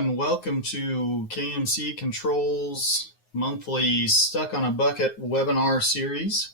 and welcome to KMC Controls monthly Stuck on a Bucket webinar series.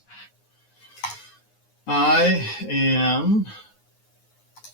I am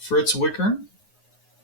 Fritz Wicker.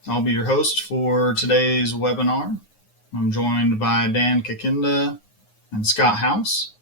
I'll be your host for today's webinar. I'm joined by Dan Kakinda and Scott House.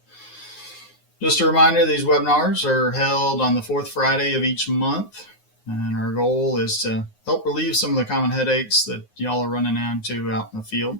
Just a reminder, these webinars are held on the fourth Friday of each month. And our goal is to help relieve some of the common headaches that y'all are running into out in the field.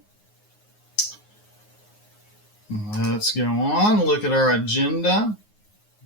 Let's go on, look at our agenda.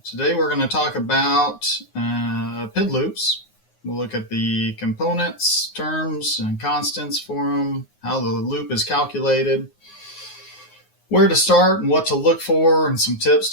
Today we're going to talk about PID loops. We'll look at the components, terms, and constants for them, how the loop is calculated, where to start and what to look for, and some tips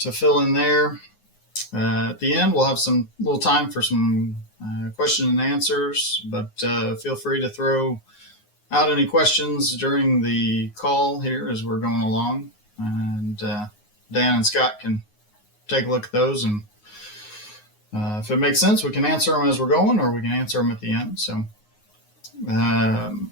to fill in there. At the end, we'll have some little time for some question and answers, but feel free to throw out any questions during the call here as we're going along. And Dan and Scott can take a look at those, and if it makes sense, we can answer them as we're going, or we can answer them at the end. So, and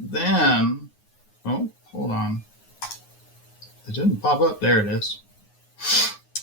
then, oh, hold on. It didn't pop up. There it is.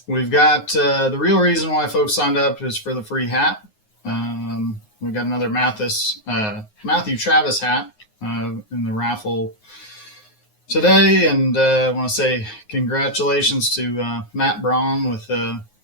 We've got the real reason why folks signed up is for the free hat. We've got another Matthew Travis hat in the raffle today, and I want to say congratulations to Matt Braun with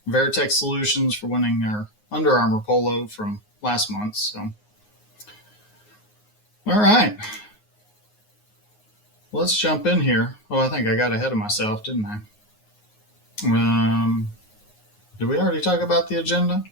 Veritex Solutions for winning our Under Armour polo from last month. So, all right, let's jump in here. Oh, I think I got ahead of myself, didn't I? Did we already talk about the agenda?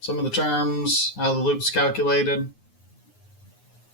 Some of the terms, how the loop's calculated?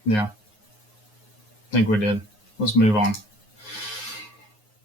Yeah, I think we did. Let's move on.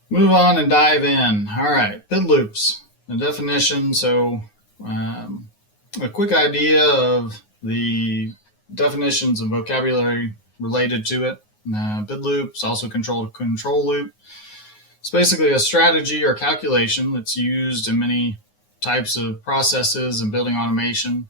Move on and dive in. All right, PID loops, the definition. So a quick idea of the definitions and vocabulary related to it. PID loops, also control loop. It's basically a strategy or calculation that's used in many types of processes and building automation,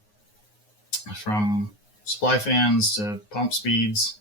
from supply fans to pump speeds.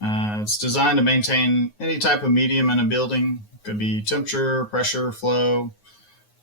It's designed to maintain any type of medium in a building. It could be temperature, pressure, flow,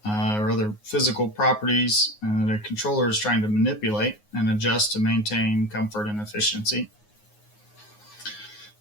or other physical properties that a controller is trying to manipulate and adjust to maintain comfort and efficiency.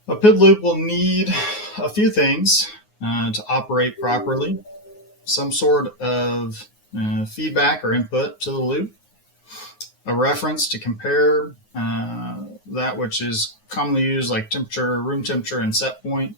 A PID loop will need a few things to operate properly: some sort of feedback or input to the loop, a reference to compare that which is commonly used, like temperature, room temperature, and set point.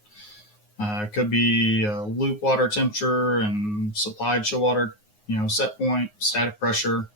It could be loop water temperature and supplied chill water, set point, static pressure,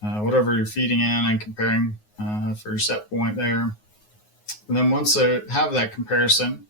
whatever you're feeding in and comparing for your set point there. And then once they have that comparison,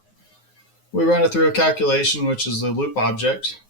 we run it through a calculation, which is the loop object,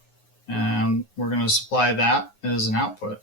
and we're going to supply that as an output.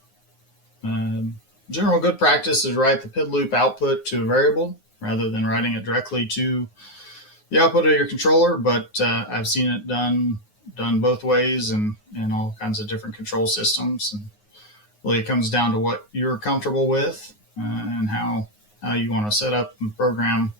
General good practice is write the PID loop output to a variable rather than writing it directly to the output of your controller, but I've seen it done both ways in all kinds of different control systems. And really it comes down to what you're comfortable with and how you want to set up and program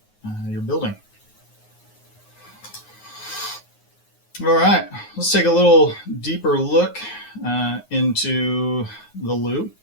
your building. All right, let's take a little deeper look into the loop.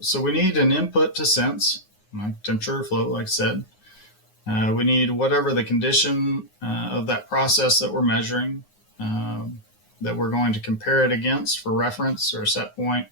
So we need an input to sense, like temperature, flow, like I said. We need whatever the condition of that process that we're measuring, that we're going to compare it against for reference or set point.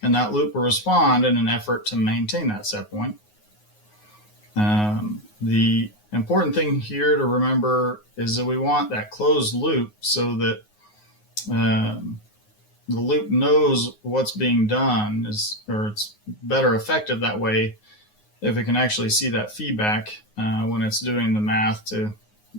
And that loop will respond in an effort to maintain that set point. The important thing here to remember is that we want that closed loop so that the loop knows what's being done, or it's better affected that way if it can actually see that feedback when it's doing the math to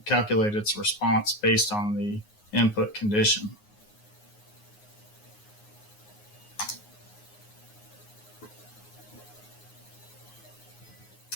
calculate its response based on the input condition.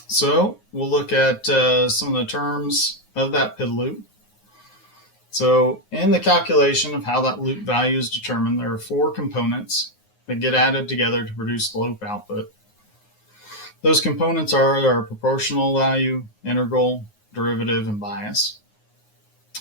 So we'll look at some of the terms of that PID loop. So in the calculation of how that loop value is determined, there are four components that get added together to produce the loop output. Those components are our proportional value, integral, derivative, and bias.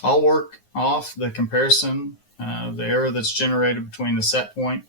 I'll work off the comparison of the error that's generated between the set point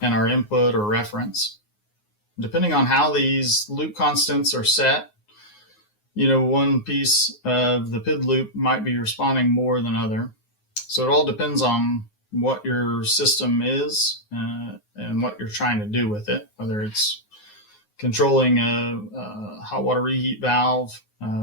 and our input or reference. Depending on how these loop constants are set, one piece of the PID loop might be responding more than other. So it all depends on what your system is and what you're trying to do with it, whether it's controlling a hot water reheat valve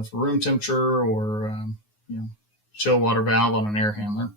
for room temperature or chill water valve on an air handler.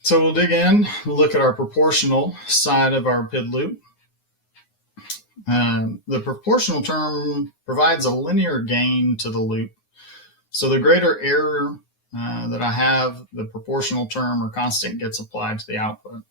So we'll dig in, look at our proportional side of our PID loop. The proportional term provides a linear gain to the loop. So the greater error that I have, the proportional term or constant gets applied to the output.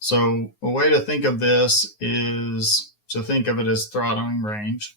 So a way to think of this is to think of it as throttling range.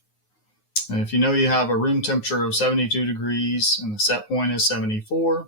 And if you know you have a room temperature of 72 degrees and the set point is 74,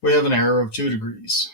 we have an error of 2 degrees.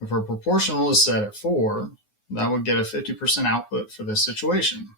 If our proportional is set at 4, that would get a 50% output for this situation.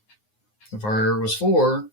If our error was 4,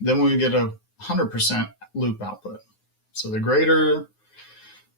then we would get a 100% loop output. So the greater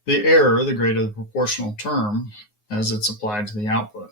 the error, the greater the proportional term as it's applied to the output.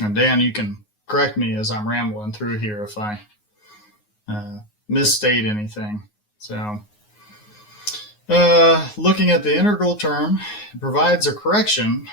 And Dan, you can correct me as I'm rambling through here if I misstate anything. So looking at the integral term, it provides a correction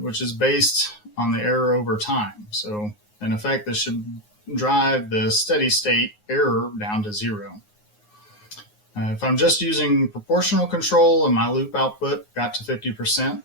which is based on the error over time. So in effect, this should drive the steady state error down to 0. If I'm just using proportional control and my loop output got to 50%,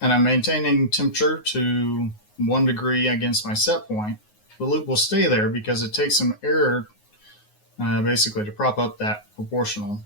and I'm maintaining temperature to 1 degree against my set point, the loop will stay there because it takes some error basically to prop up that proportional.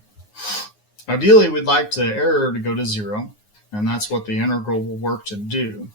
Ideally, we'd like the error to go to 0, and that's what the integral will work to do.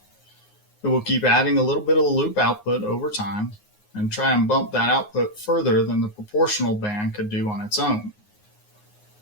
It will keep adding a little bit of loop output over time and try and bump that output further than the proportional band could do on its own.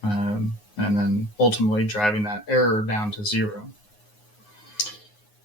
And then ultimately driving that error down to 0.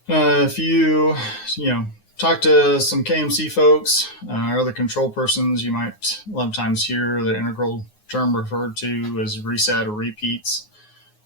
If you talk to some KMC folks or other control persons, you might a lot of times hear the integral term referred to as reset or repeats.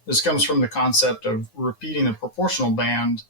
This comes from the concept of repeating the proportional band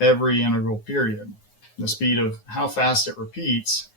every integral period. The speed of how fast it repeats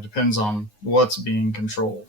depends on what's being controlled.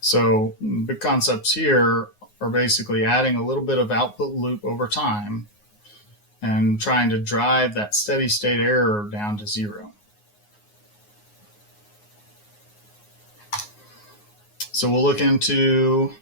So the concepts here are basically adding a little bit of output loop over time and trying to drive that steady state error down to 0. So we'll look into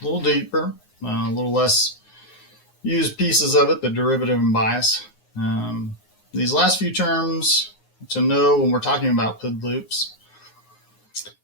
a little deeper, a little less used pieces of it, the derivative and bias. These last few terms to know when we're talking about PID loops.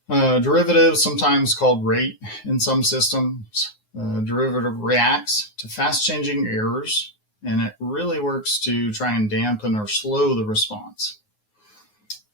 Derivative, sometimes called rate in some systems. Derivative reacts to fast-changing errors, and it really works to try and dampen or slow the response.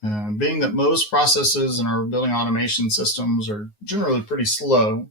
Being that most processes in our building automation systems are generally pretty slow,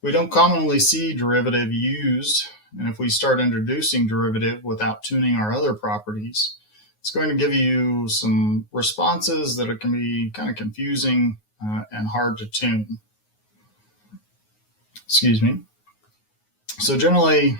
we don't commonly see derivative used, and if we start introducing derivative without tuning our other properties, it's going to give you some responses that can be kind of confusing and hard to tune. Excuse me. So generally,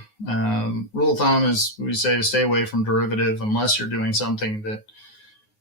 rule of thumb is we say to stay away from derivative unless you're doing something that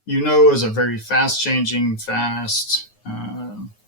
you know is a very fast-changing,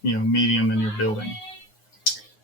medium in your building.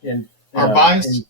And our bias.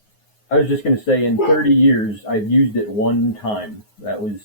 I was just going to say, in 30 years, I've used it one time. That was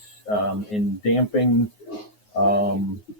in damping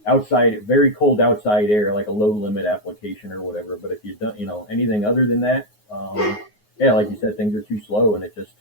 outside, very cold outside air, like a low limit application or whatever. But if you don't, anything other than that, like you said, things are too slow, and it just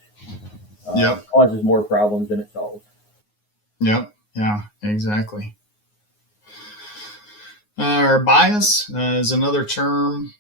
causes more problems than it solves. Yep. Yeah. Exactly. Our bias is another term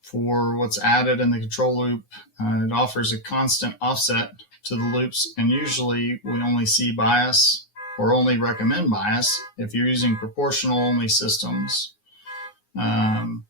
for what's added in the control loop. It offers a constant offset to the loops, and usually we only see bias or only recommend bias if you're using proportional only systems. And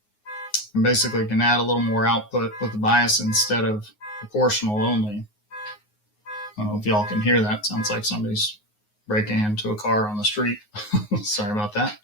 basically can add a little more output with the bias instead of proportional only. I don't know if y'all can hear that. It sounds like somebody's breaking into a car on the street. Sorry about that.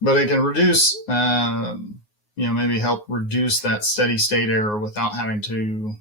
But it can reduce, maybe help reduce that steady state error without having to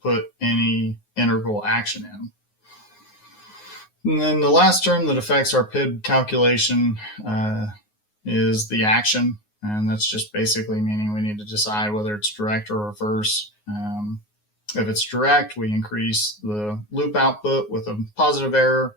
put any integral action in. And then the last term that affects our PID calculation is the action. And that's just basically meaning we need to decide whether it's direct or reverse. If it's direct, we increase the loop output with a positive error.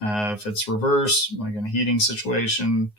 If it's reverse, like in a heating situation,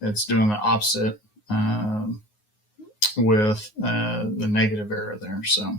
it's doing the opposite with the negative error there. So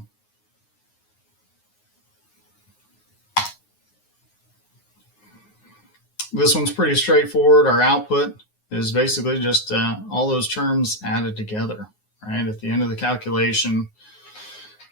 this one's pretty straightforward. Our output is basically just all those terms added together, right? At the end of the calculation,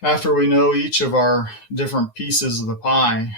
after we know each of our different pieces of the pie,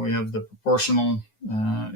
we have the proportional,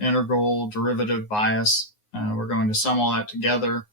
integral, derivative, bias. We're going to sum all that together,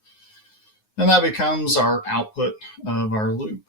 and that becomes our output of our loop.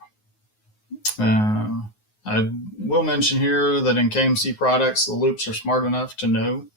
I will mention here that in KMC products, the loops are smart enough to know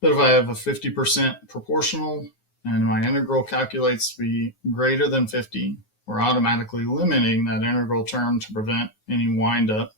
that if I have a 50% proportional and my integral calculates to be greater than 50, we're automatically limiting that integral term to prevent any windup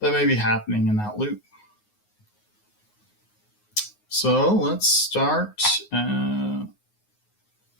that may be happening in that loop. So let's start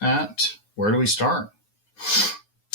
at where do we start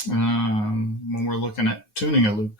when we're looking at tuning a loop.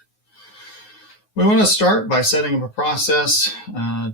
We want to start by setting up a process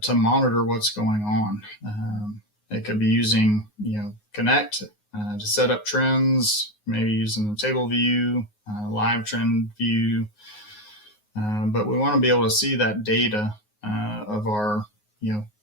to monitor what's going on. It could be using, Connect to set up trends, maybe using the table view, live trend view. But we want to be able to see that data of our,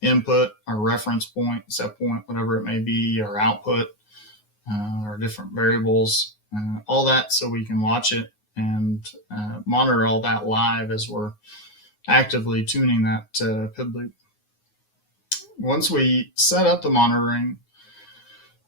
input, our reference point, set point, whatever it may be, our output, our different variables, all that, so we can watch it and monitor all that live as we're actively tuning that PID loop. Once we set up the monitoring,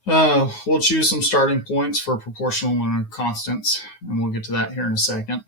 we'll choose some starting points for proportional and constants, and we'll get to that here in a second.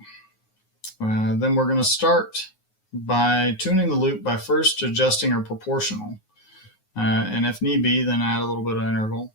Then we're going to start by tuning the loop by first adjusting our proportional, and if need be, then add a little bit of integral.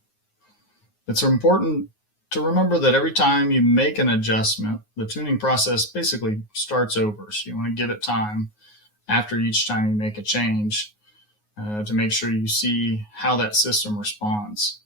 It's important to remember that every time you make an adjustment, the tuning process basically starts over. So you want to give it time after each time you make a change to make sure you see how that system responds.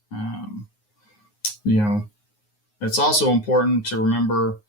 It's also important to remember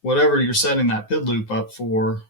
whatever you're setting that PID loop up for,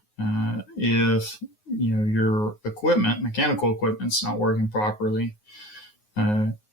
if your equipment, mechanical equipment's not working properly,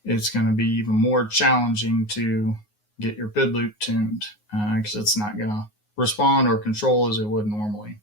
it's going to be even more challenging to get your PID loop tuned because it's not going to respond or control as it would normally.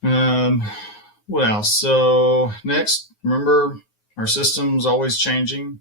What else? So next, remember our system's always changing.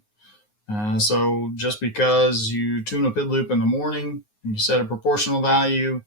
So just because you tune a PID loop in the morning and you set a proportional value,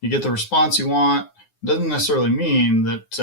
you get the response you want, doesn't necessarily mean that,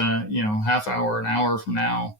half hour, an hour from now,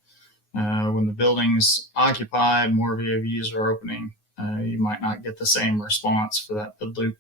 when the building's occupied, more VAVs are opening, you might not get the same response for that PID loop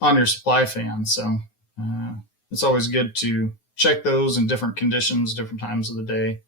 on your supply fan. So it's always good to check those in different conditions, different times of the day.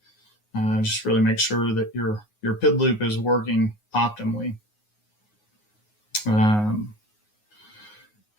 Just really make sure that your PID loop is working optimally.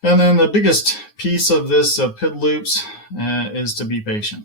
And then the biggest piece of this PID loops is to be patient,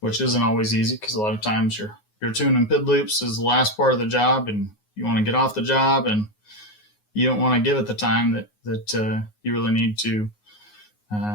which isn't always easy because a lot of times you're tuning PID loops is the last part of the job, and you want to get off the job, and you don't want to give it the time that you really need to.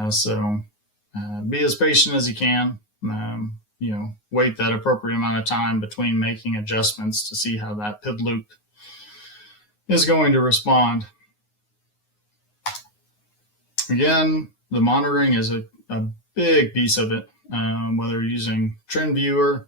So be as patient as you can. Wait that appropriate amount of time between making adjustments to see how that PID loop is going to respond. Again, the monitoring is a big piece of it, whether you're using Trend Viewer,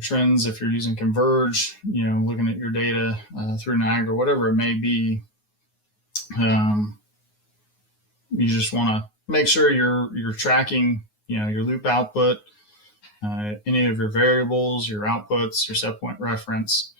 trends, if you're using Converge, looking at your data through Niagara, whatever it may be. You just want to make sure you're tracking, your loop output, any of your variables, your outputs, your set point reference,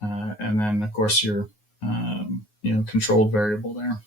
and then of course your controlled variable there.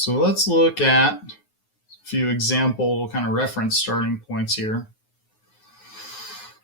So let's look at a few example kind of reference starting points here.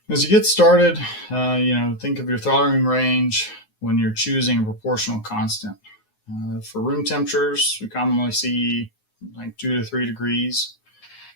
As you get started, think of your throttling range when you're choosing a proportional constant. For room temperatures, we commonly see like 2 to 3 degrees.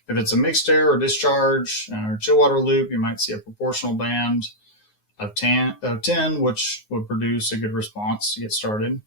If it's a mixed air or discharge or chill water loop, you might see a proportional band of 10, which would produce a good response to get started.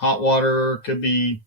Hot water could be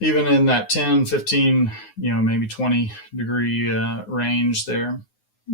even in that 10, 15, maybe 20 degree range there.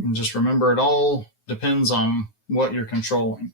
And just remember, it all depends on what you're controlling.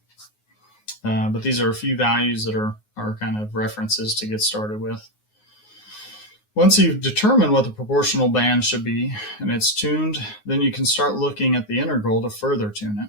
But these are a few values that are kind of references to get started with. Once you've determined what the proportional band should be and it's tuned, then you can start looking at the integral to further tune it.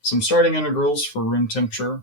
Some starting integrals for room temperature,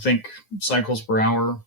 think cycles per hour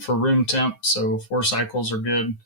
for room temp, so 4 cycles are good.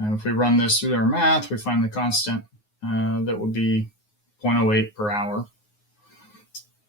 If we run this through our math, we find the constant that would be 0.08 per hour.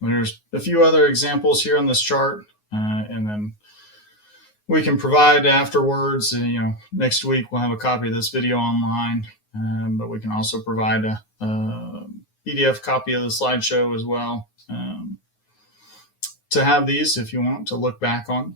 There's a few other examples here on this chart, and then we can provide afterwards. Next week we'll have a copy of this video online, but we can also provide a PDF copy of the slideshow as well to have these if you want to look back on.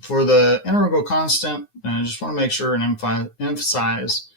For the integral constant, I just want to make sure and emphasize,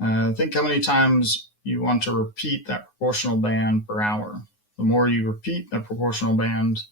think how many times you want to repeat that proportional band per hour. The more you repeat that proportional band,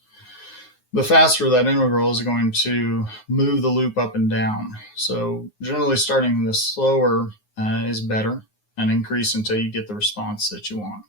the faster that integral is going to move the loop up and down. So generally starting this slower is better, and increase until you get the response that you want.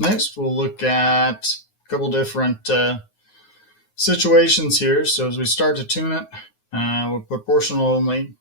Next, we'll look at a couple different situations here. So as we start to tune it with proportional only,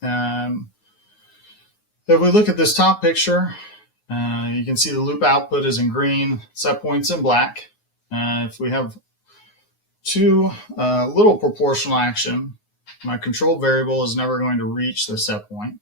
if we look at this top picture, you can see the loop output is in green, set points in black. If we have too little proportional action, my control variable is never going to reach the set point.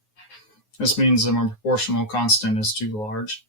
This means that my proportional constant is too large.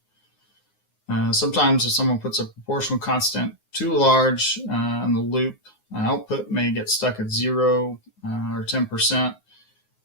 Sometimes if someone puts a proportional constant too large in the loop, output may get stuck at 0 or 10%,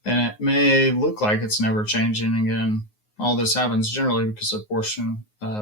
and it may look like it's never changing again. All this happens generally because the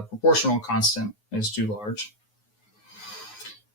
proportional constant is too large.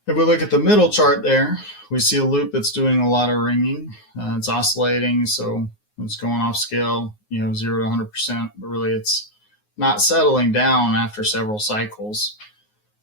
If we look at the middle chart there, we see a loop that's doing a lot of ringing. It's oscillating, so it's going off scale, 0 to 100%, but really it's not settling down after several cycles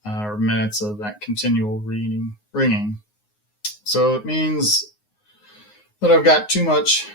or minutes of that continual ringing. So it means that I've got too much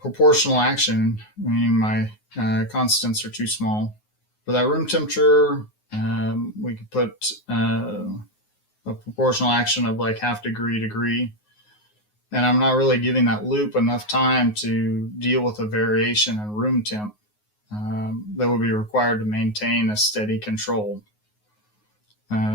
proportional action, meaning my constants are too small. For that room temperature, we could put a proportional action of like half degree, and I'm not really giving that loop enough time to deal with a variation in room temp that would be required to maintain a steady control.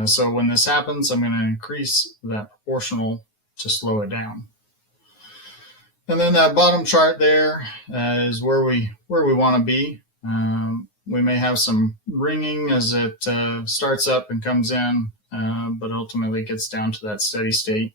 So when this happens, I'm going to increase that proportional to slow it down. And then that bottom chart there is where we want to be. We may have some ringing as it starts up and comes in, but ultimately gets down to that steady state.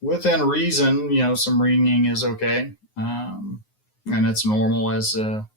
Within reason, some ringing is okay, and it's normal as a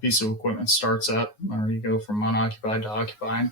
piece of equipment starts up or you go from unoccupied to occupied.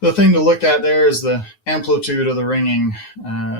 The thing to look at there is the amplitude of the ringing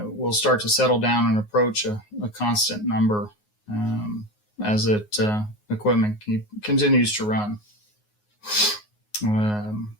will start to settle down and approach a constant number as equipment continues to run. And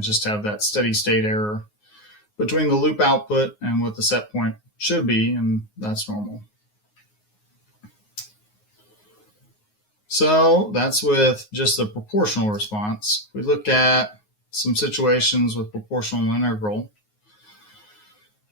just have that steady state error between the loop output and what the set point should be, and that's normal. So that's with just the proportional response. We look at some situations with proportional integral.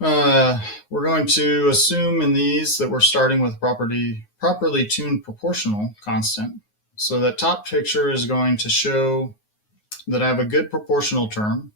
We're going to assume in these that we're starting with properly tuned proportional constant. So that top picture is going to show that I have a good proportional term,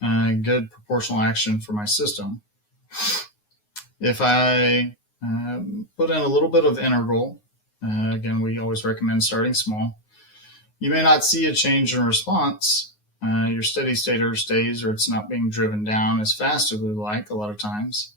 good proportional action for my system. If I put in a little bit of integral, again, we always recommend starting small. you may not see a change in response. Your steady stater stays, or it's not being driven down as fast as we like a lot of times.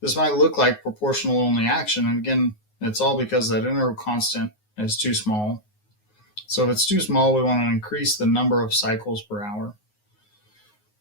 This might look like proportional only action, and again, it's all because that integral constant is too small. So if it's too small, we want to increase the number of cycles per hour.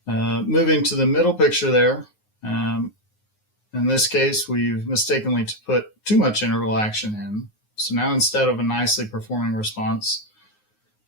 Moving to the middle picture there, in this case, we've mistakenly put too much integral action in. So now instead of a nicely performing response,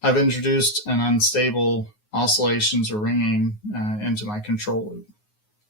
I've introduced an unstable oscillations or ringing into my control loop.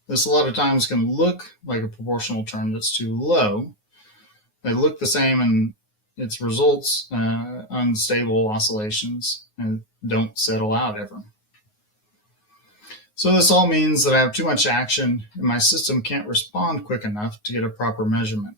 This a lot of times can look like a proportional term that's too low. They look the same and its results unstable oscillations and don't settle out ever. So this all means that I have too much action and my system can't respond quick enough to get a proper measurement.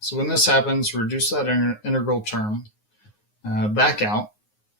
So when this happens, reduce that integral term, back out,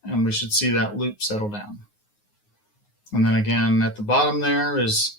and we should see that loop settle down. And then again, at the bottom there is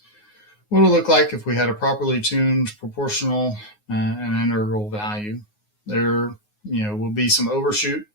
what it would look like if we had a properly tuned proportional and integral value. There, will be some overshoot,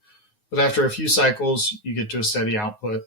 but after a few cycles, you get to a steady output,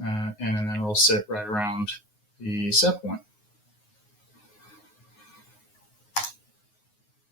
and then it'll sit right around the set point.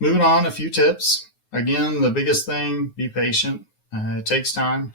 Moving on, a few tips. Again, the biggest thing, be patient. It takes time,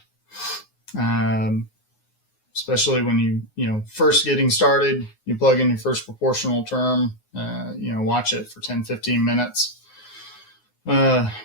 especially when you first getting started. You plug in your first proportional term, watch it for 10, 15 minutes.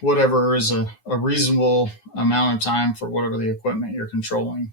Whatever is a reasonable amount of time for whatever the equipment you're controlling.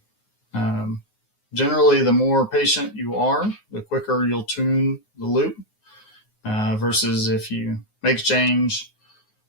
Generally, the more patient you are, the quicker you'll tune the loop, versus if you make a change,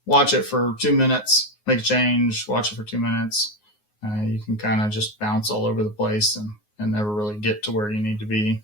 watch it for 2 minutes, make a change, watch it for 2 minutes. You can kind of just bounce all over the place and never really get to where you need to be.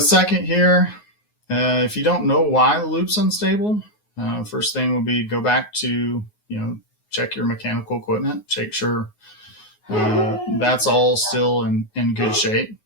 Second here, if you don't know why the loop's unstable, first thing would be go back to, check your mechanical equipment, check sure that's all still in good shape.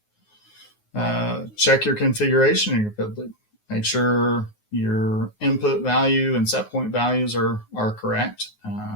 Check your configuration of your PID loop. Make sure your input value and set point values are correct.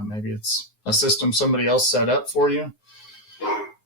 Maybe it's a system somebody else set up for you.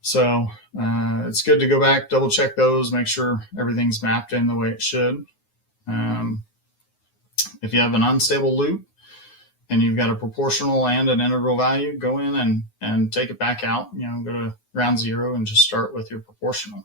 So it's good to go back, double check those, make sure everything's mapped in the way it should. If you have an unstable loop and you've got a proportional and an integral value, go in and take it back out, go to ground zero and just start with your proportional.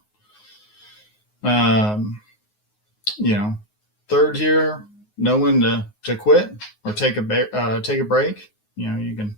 Third here, know when to quit or take a break. You can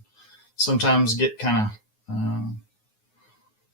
sometimes get kind of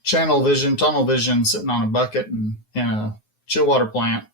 tunnel vision sitting on a bucket in a chill water plant,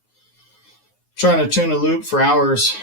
trying to tune a loop for hours.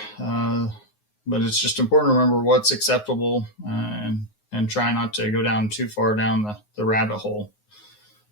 But it's just important to remember what's acceptable and try not to go down too far down the rabbit hole.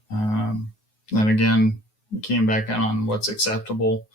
And again, keying back on what's acceptable.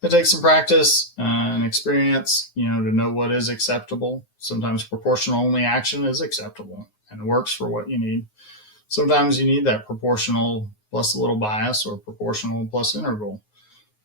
It takes some practice and experience, to know what is acceptable. Sometimes proportional only action is acceptable and works for what you need. Sometimes you need that proportional plus a little bias or proportional plus integral.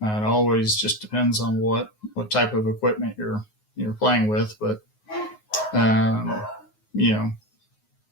It always just depends on what type of equipment you're playing with, but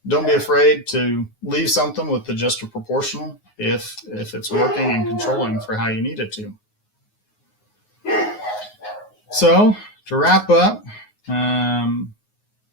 don't be afraid to leave something with just a proportional if it's working and controlling for how you need it to. So to wrap up, I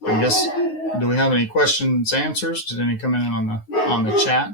guess, do we have any questions, answers? Did any come in on the chat?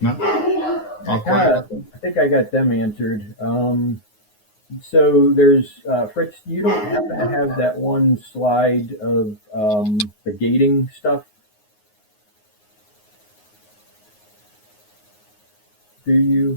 No? I think I got them answered. So there's Fritz. You don't happen to have that one slide of the gating stuff, do you?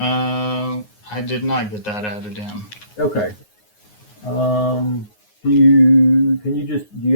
I did not get that added in. Okay. Do you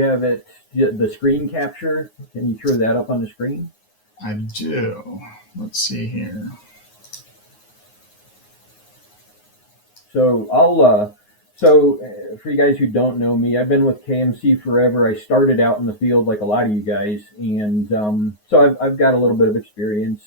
have it, the screen capture? Can you throw that up on the screen? I do. Let's see here. So for you guys who don't know me, I've been with KMC forever. I started out in the field like a lot of you guys, and so I've got a little bit of experience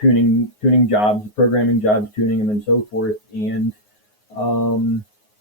tuning jobs, programming jobs, tuning them, and so forth. And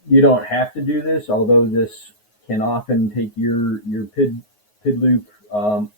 You don't have to do this, although this can often take your PID loop,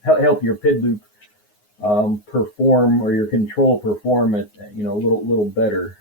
help your PID loop perform, or your control perform it, a little better.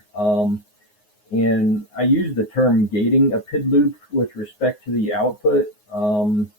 And I use the term gating a PID loop with respect to the output, in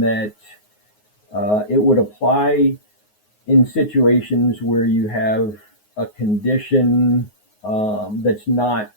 that it would apply in situations where you have a condition that's not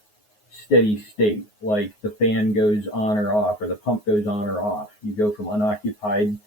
steady state, like the fan goes on or off, or the pump goes on or off. You go from unoccupied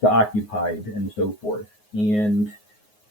to occupied, and so forth. And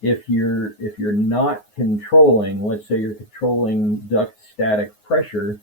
if you're not controlling, let's say you're controlling duct static pressure,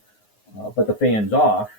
but the fan's off,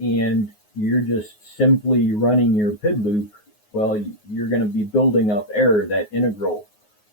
and you're just simply running your PID loop, well, you're going to be building up error, that integral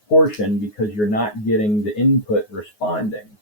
portion, because you're not getting the input responding.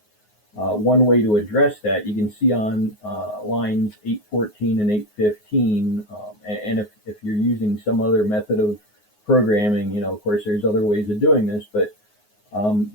One way to address that, you can see on lines 814 and 815, and if you're using some other method of programming, of course, there's other ways of doing this, but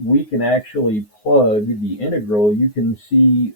we can actually plug the integral. You can see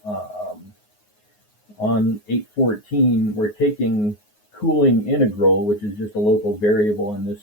on 814, we're taking cooling integral, which is just a local variable in this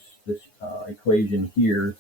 equation here,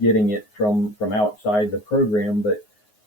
getting it from outside the program, but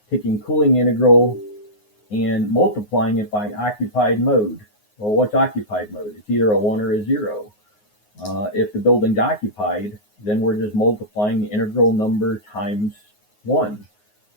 taking cooling integral and multiplying it by occupied mode. Well, what's occupied mode? It's either a 1 or a 0. If the building's occupied, then we're just multiplying the integral number times 1.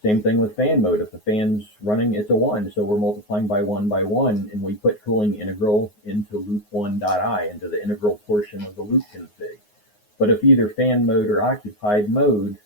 Same thing with fan mode. If the fan's running, it's a 1. So we're multiplying by 1 by 1, and we put cooling integral into loop 1.I, into the integral portion of the loop config. But if either fan mode or occupied mode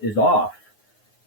is off,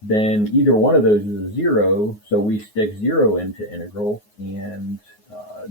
then either one of those is a 0. So we stick 0 into integral, and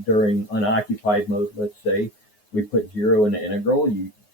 during unoccupied mode, let's say, we put 0 in the integral.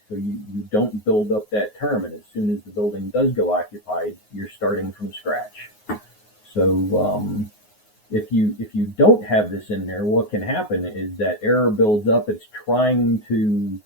So you don't build up that term, and as soon as the building does go occupied, you're starting from scratch. So if you don't have this in there, what can happen is that error builds up. It's trying to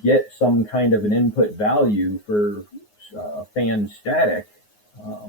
get some kind of an input value for fan static,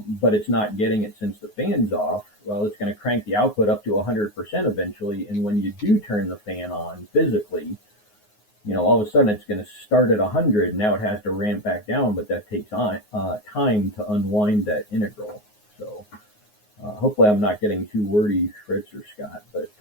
but it's not getting it since the fan's off. Well, it's going to crank the output up to 100% eventually, and when you do turn the fan on physically, all of a sudden it's going to start at 100. Now it has to ramp back down, but that takes time to unwind that integral. So hopefully I'm not getting too wordy, Fritz or Scott, but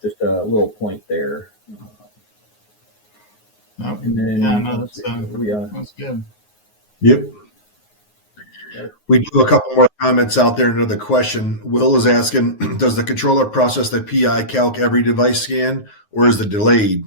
just a little point there. And then that's good. Yep. We do a couple more comments out there. Another question. Will is asking, does the controller process the PI calc every device scan, or is it delayed,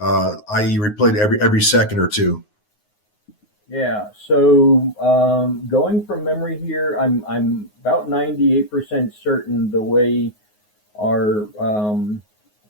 i.e. replayed every second or two? Yeah, so going from memory here, I'm about 98% certain the way our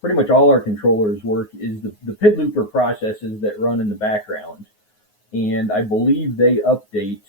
pretty much all our controllers work is the PID looper processes that run in the background, and I believe they update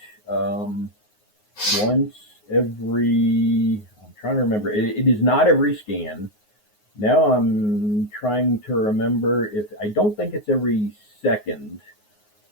once every, I'm trying to remember, it is not every scan. Now I'm trying to remember if, I don't think it's every second,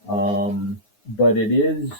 but it is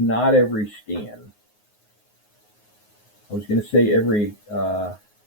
not every scan. I was going to say every,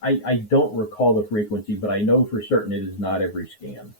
I don't recall the frequency, but I know for certain it is not every scan.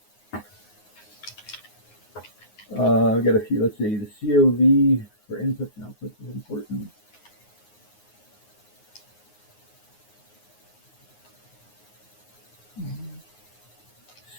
I've got a few, let's see, the COV for inputs and outputs is important.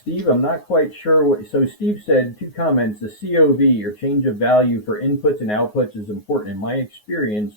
Steve, I'm not quite sure what, so Steve said 2 comments, the COV, or change of value for inputs and outputs, is important. In my experience,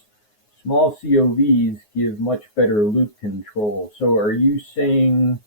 small COVs give much better loop control. So are you saying,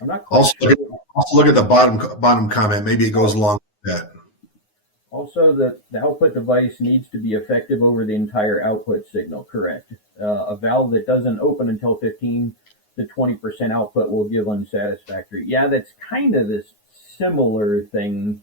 I'm not quite sure. Also look at the bottom comment. Maybe it goes along with that. Also, the output device needs to be effective over the entire output signal, correct. A valve that doesn't open until 15 to 20% output will give unsatisfactory. Yeah, that's kind of this similar thing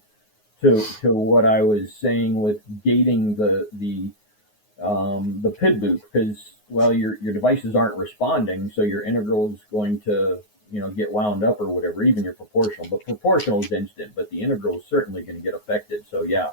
to what I was saying with gating the PID loop, because, well, your devices aren't responding, so your integral is going to get wound up or whatever, even your proportional. But proportional is instant, but the integral is certainly going to get affected. So yeah,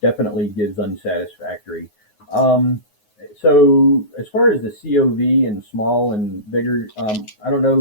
definitely gives unsatisfactory. So as far as the COV and small and bigger, I don't know,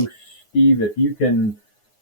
Steve, if you can.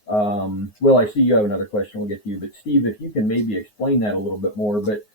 Will, I see you have another question. We'll get to you, but Steve, if you can maybe explain that a little bit more. But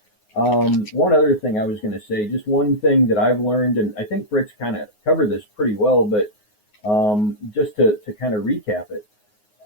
one other thing I was going to say, just one thing that I've learned, and I think Britt's kind of covered this pretty well, but just to kind of recap it,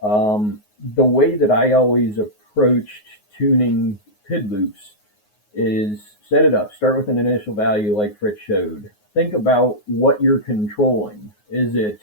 the way that I always approached tuning PID loops is set it up, start with an initial value like Fritz showed. Think about what you're controlling. Is it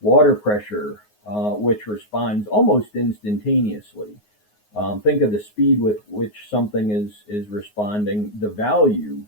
water pressure, which responds almost instantaneously? Think of the speed with which something is responding, the value.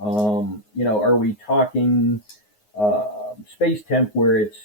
Are we talking space temp where it's,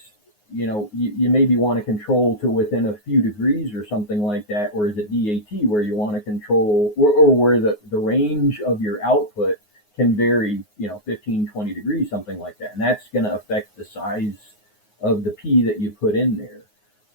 you maybe want to control to within a few degrees or something like that, or is it DAT where you want to control, or where the range of your output can vary, 15, 20 degrees, something like that. And that's going to affect the size of the P that you put in there.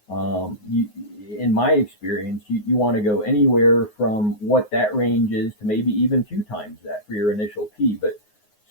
In my experience, you want to go anywhere from what that range is to maybe even 2 times that for your initial P. But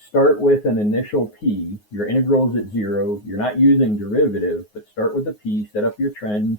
start with an initial P. Your integral is at 0. You're not using derivative, but start with a P, set up your trend,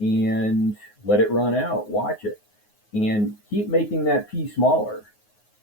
and let it run out. Watch it. And keep making that P smaller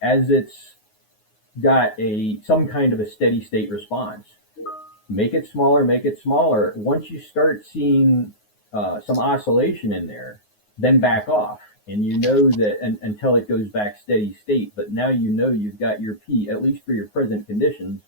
as it's got some kind of a steady state response. Make it smaller, make it smaller. Once you start seeing some oscillation in there, then back off. And you know that until it goes back steady state, but now you've got your P, at least for your present conditions,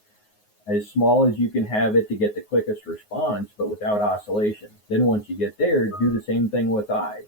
as small as you can have it to get the quickest response, but without oscillation. Then once you get there, do the same thing with I.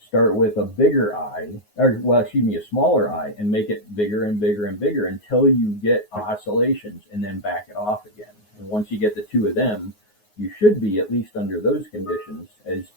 Start with a bigger I, a smaller I, and make it bigger and bigger and bigger until you get oscillations, and then back it off again. And once you get the 2 of them, you should be, at least under those conditions, as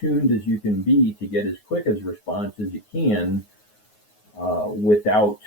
tuned as you can be to get as quick as response as you can without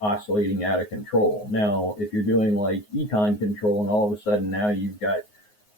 oscillating out of control. Now, if you're doing like econ control and all of a sudden now you've got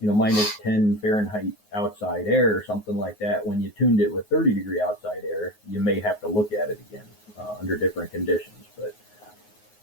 minus 10 Fahrenheit outside air or something like that, when you tuned it with 30 degree outside air, you may have to look at it again under different conditions. But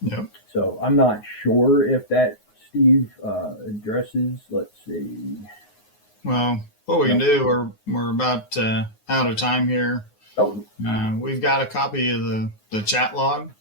yep. So I'm not sure if that, Steve, addresses, let's see. Well, what we can do, we're about out of time here. Oh. We've got a copy of the chat log.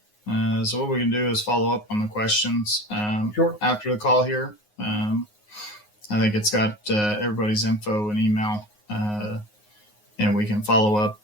So what we can do is follow up on the questions Sure. after the call here. I think it's got everybody's info and email, and we can follow up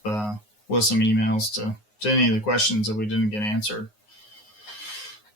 with some emails to any of the questions that we didn't get answered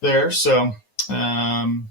there. So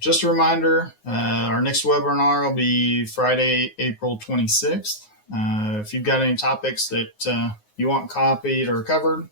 just a reminder, our next webinar will be Friday, April 26th. If you've got any topics that you want copied or covered,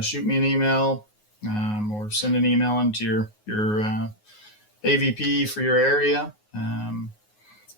shoot me an email or send an email into your AVP for your area.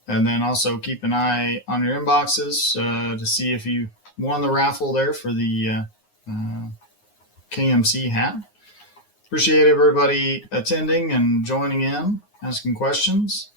And then also keep an eye on your inboxes to see if you won the raffle there for the KMC hat. Appreciate everybody attending and joining in, asking questions.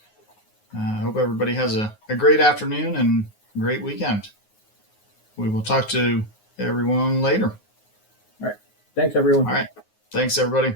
I hope everybody has a great afternoon and great weekend. We will talk to everyone later. All right. Thanks, everyone. All right. Thanks, everybody.